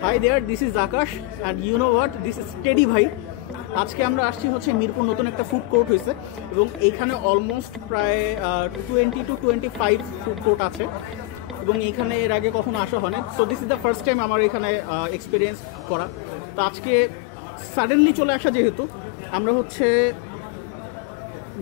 Hi there, this is Akash and you know what, this is Teddy ভাই। আজকে আমরা আসছি হচ্ছে মিরপুর নতুন একটা ফুড কোর্ট হয়েছে এবং এখানে অলমোস্ট প্রায় 20 to 25 ফুড কোর্ট আছে এবং এখানে এর আগে কখনো আসা হয় না। So this is the first time আমার এখানে এক্সপিরিয়েন্স করা। তো আজকে সাডেনলি চলে আসা যেহেতু আমরা হচ্ছে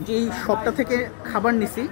যেই শপটা থেকে খাবার নিছি,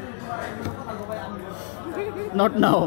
নট নাও,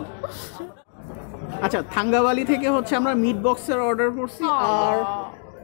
আচ্ছা থাঙ্গাবালি থেকে হচ্ছে আমরা মিট বক্সের অর্ডার করছি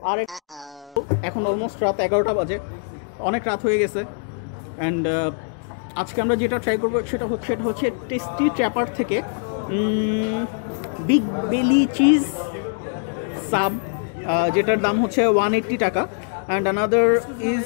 আর এখন অলমোস্ট রাত 11টা বাজে, অনেক রাত হয়ে গেছে। অ্যান্ড আজকে আমরা যেটা ট্রাই করবো সেটা হচ্ছে টেস্টি ট্র্যাপার থেকে বিগ বেলি চিজ সাব, যেটার দাম হচ্ছে 180 টাকা। And another is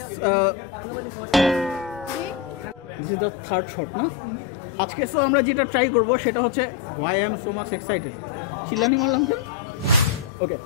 this is the third shot না আজকে। সো আমরা যেটা ট্রাই করবো সেটা হচ্ছে why I am so much excited, চিল্লানি মারলাম কেন? ওকে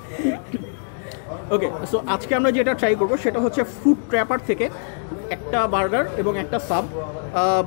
ওকে, সো আজকে আমরা যেটা ট্রাই করবো সেটা হচ্ছে ফুড ট্র্যাপার থেকে একটা বার্গার এবং একটা সাব।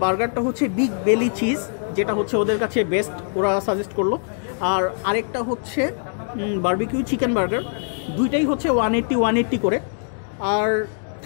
বার্গারটা হচ্ছে বিগ বেলি চিজ, যেটা হচ্ছে ওদের কাছে বেস্ট, ওরা সাজেস্ট করলো। আর আরেকটা হচ্ছে বারবিকিউ চিকেন বার্গার, দুইটাই হচ্ছে 180 করে। আর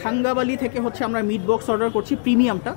থাঙ্গাবালি থেকে হচ্ছে আমরা মিট বক্স অর্ডার করছি প্রিমিয়ামটা,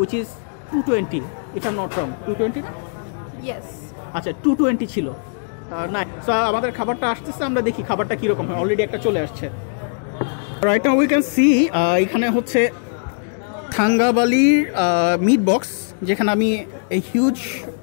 which is 220, if I am not wrong. 220 না? ইয়েস, আচ্ছা 220 ছিল না। সো আমাদের খাবারটা আসতেছে, আমরা দেখি খাবারটা কীরকম হয়। অলরেডি একটা চলে আসছে। Right now we can see এখানে হচ্ছে থাঙ্গাবালির মিট বক্স, যেখানে আমি এই huge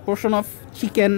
portion of chicken,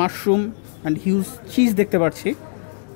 mushroom and huge cheese দেখতে পাচ্ছি।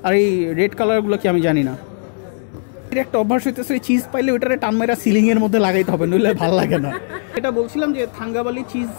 আর এই রেড কালারগুলো কি আমি জানি না। এর একটা অভ্যাস হইতেছে, চিজ পাইলে ওইটারে টান মেরা সিলিংয়ের মধ্যে লাগাইতে হবে, নইলে ভালো লাগে না। এটা বলছিলাম যে থাঙ্গাবালি চিজ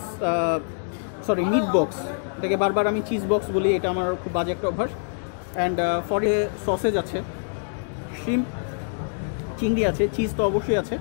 সরি মিট বক্স, এটাকে বারবার আমি চিজ বক্স বলি, এটা আমার খুব বাজে একটা অভ্যাস। অ্যান্ড ফরে সসেজ আছে, শ্রিম্প, চিংড়ি আছে, চিজ তো অবশ্যই আছে।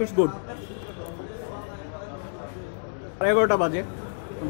It's good. 11টা বাজে,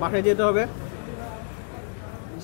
বাসায় যেতে হবে,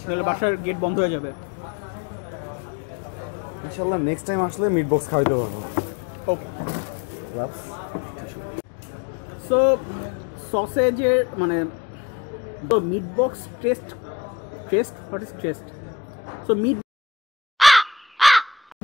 তাহলে বাসার গেট বন্ধ হয়ে যাবে। ইনশাআল্লাহ নেক্সট টাইম আসলে মিট বক্স খাওয়াইতে পারবো। ওকে, সো সসেজের মানে তো meat box test what is test, so meat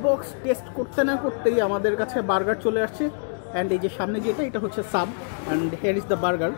box test করতে না করতেই আমাদের কাছে বার্গার চলে আসছে। অ্যান্ড এই যে সামনে যেটা, এটা হচ্ছে sub, and here is the burger.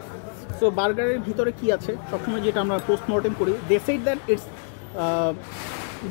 So বার্গারের ভিতরে কি আছে, সবসময় যেটা আমরা পোস্টমর্টেম করি, they said that it's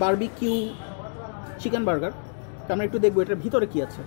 barbecue chicken burger. তো আমরা একটু দেখবো এটার ভিতরে কি আছে।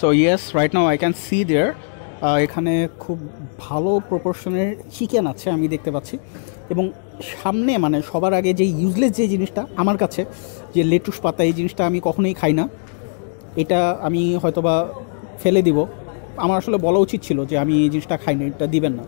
So yes, right now I can see there এখানে খুব ভালো প্রপোর্শনের চিকেন আছে আমি দেখতে পাচ্ছি। এবং সামনে মানে সবার আগে যে ইউজলেস যে জিনিসটা আমার কাছে, যে লেটুস পাতা, এই জিনিসটা আমি কখনোই খাই না, এটা আমি হয়তোবা ফেলে দিব। আমার আসলে বলা উচিত ছিল যে আমি এই জিনিসটা খাই না, এটা দিবেন না।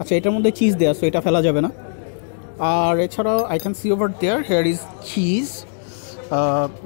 আচ্ছা এটার মধ্যে চিজ দেওয়া, সো এটা ফেলা যাবে না। আর এছাড়াও I can see over there here is cheese,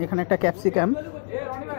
এখানে একটা ক্যাপসিকাম,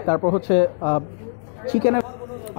তারপর হচ্ছে চিকেনের,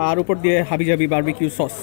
আর উপর দিয়ে হাবিজাবি বারবিকিউ সস।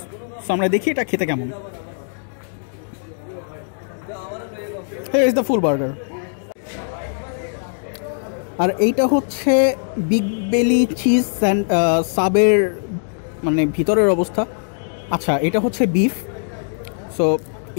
সো আমরা দেখি এটা খেতে কেমন। Here is the full burger. আর এইটা হচ্ছে বিগ বেলি চিজ অ্যান্ড সাবের মানে ভিতরের অবস্থা। আচ্ছা এটা হচ্ছে বিফ, সো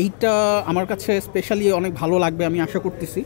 এইটা আমার কাছে স্পেশালি অনেক ভালো লাগবে আমি আশা করতেছি।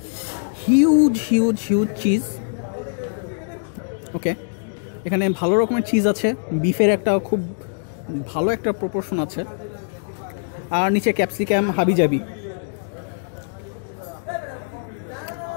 Huge huge huge cheese. Okay, এখানে ভালো রকমের চিজ আছে, বিফের একটা খুব ভালো একটা প্রপোর্শন আছে, আর নিচে ক্যাপসিকাম, হাবিজাবি।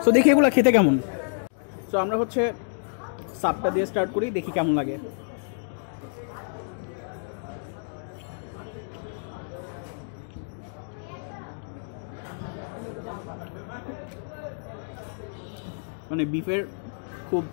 সো দেখি এগুলো খেতে কেমন। সো আমরা হচ্ছে সাবটা দিয়ে স্টার্ট করি, দেখি কেমন লাগে। মানে বিফের খুব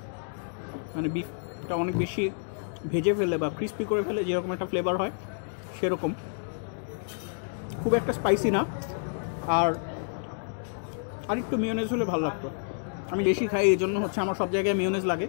মানে বিফটা অনেক বেশি ভেজে ফেলে বা ক্রিস্পি করে ফেলে, যেরকম একটা ফ্লেভার হয় সেরকম, খুব একটা স্পাইসি না। আর আরেকটু মিওনেজ হলে ভালো লাগতো। আমি বেশি খাই, এই জন্য হচ্ছে আমার সব জায়গায় মিওনেজ লাগে।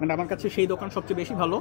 মানে আমার কাছে সেই দোকান সবচেয়ে বেশি ভালো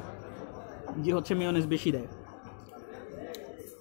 যে হচ্ছে মিওনেজ বেশি দেয়,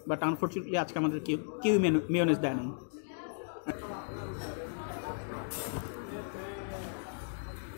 বাট আনফর্চুনেটলি আজকে আমাদের কেউ মিওনেজ দেয় নাই।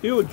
হিউজ।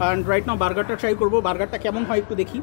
অ্যান্ড রাইট নাও বার্গারটা ট্রাই করবো, বার্গারটা কেমন হয় একটু দেখি।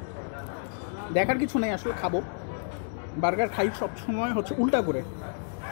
দেখার কিছু নেই আসলে, খাবো। বার্গার খাই সব সময় হচ্ছে উল্টা করে,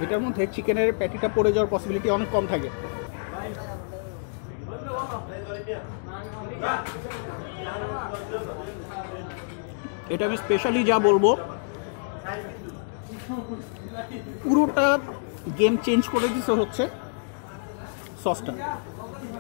এটার মধ্যে চিকেনের প্যাটিটা পড়ে যাওয়ার পসিবিলিটি অনেক কম থাকে। এটা আমি স্পেশালি যা বলবো, পুরোটা গেম চেঞ্জ করে দিতে হচ্ছে সসটা।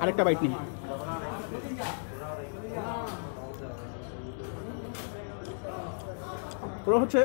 আরেকটা বাইট নিই। পুরো হচ্ছে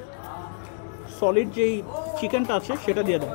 সলিড যেই চিকেনটা আছে সেটা দিয়ে দেয়,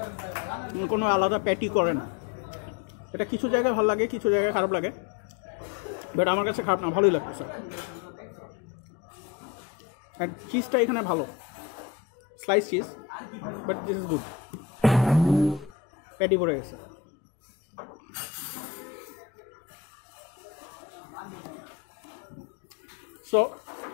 কোনো আলাদা প্যাটি করে না। এটা কিছু জায়গায় ভালো লাগে, কিছু জায়গায় খারাপ লাগে, বাট আমার কাছে খারাপ না, ভালোই লাগতেছে। আর চিজটা এখানে ভালো, slice cheese, but this is good. Patty পড়ে গেছে।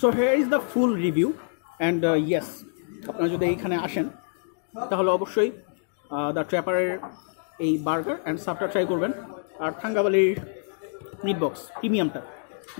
So here is the full review, and yes, আপনারা যদি এইখানে আসেন তাহলে অবশ্যই দ্য ট্র্যাপারের এই বার্গার অ্যান্ড সাবটা ট্রাই করবেন, আর থাঙ্গাবালির মিট বক্স প্রিমিয়ামটা,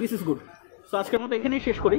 দিস ইজ গুড। সো আজকের মতো এখানেই শেষ করি,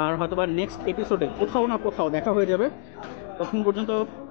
আর হয়তোবা নেক্সট এপিসোডে কোথাও না কোথাও দেখা হয়ে যাবে। তখন পর্যন্ত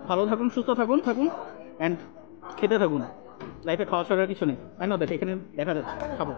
ভালো থাকুন, সুস্থ থাকুন অ্যান্ড খেতে থাকুন। লাইফে খাওয়া ছাড়া কিছু নেই, আই নো দ্যাট, এখানে দেখা যাচ্ছে, খাবো।